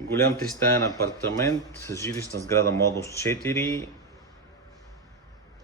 Голям тристаен апартамент, жилищна сграда модус 4,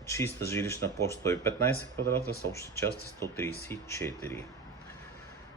чиста жилищна площ 115 квадрата с общи части 134.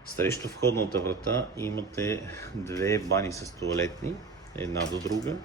Срещу входната врата имате две бани с тоалетни, една до друга,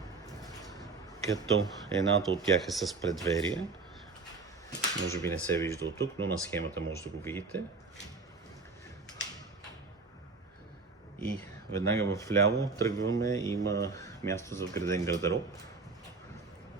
като едната от тях е с предверие. Може би не се вижда от тук, но на схемата може да го видите. И веднага вляво тръгваме, има място за вграден гардероб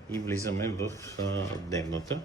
и влизаме в дневната.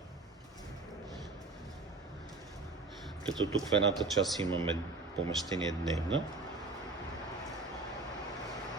Като тук в едната част имаме помещение дневна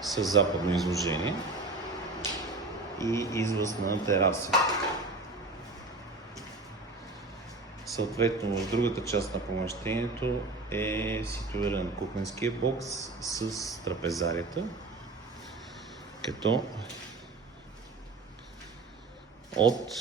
с западно изложение и излъз на тераса. Съответно в другата част на помещението е ситуиран кухненския бокс с трапезарията, като от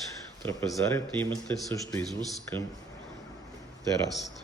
трапезарията имате също излъз към терасата.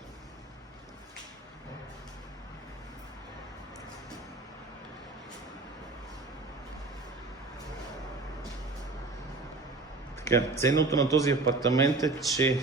Ценното на този апартамент е, че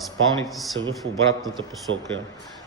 спалните са в обратната посока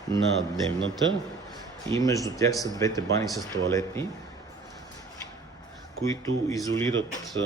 на дневната и между тях са двете бани с тоалетни, които изолират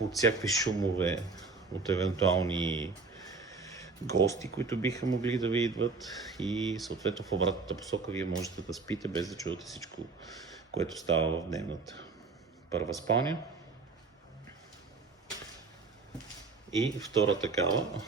от всякакви шумове, от евентуални гости, които биха могли да ви идват, и съответно в обратната посока вие можете да спите без да чувате всичко, което става в дневната. Първа спалня и втора такава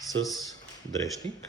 с дрешник.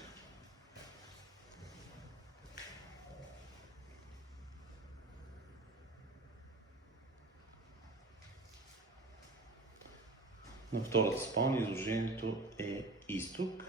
На втората спалня изложението е изток.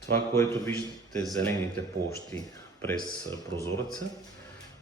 Това, което виждате зелените площи през прозореца,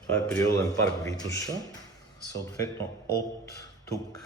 това е природен парк Витоша. Съответно от тук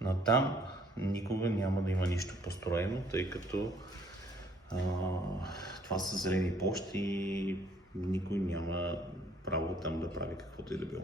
натам никога няма да има нищо построено, тъй като това са зелени площи и никой няма право там да прави каквото и да било.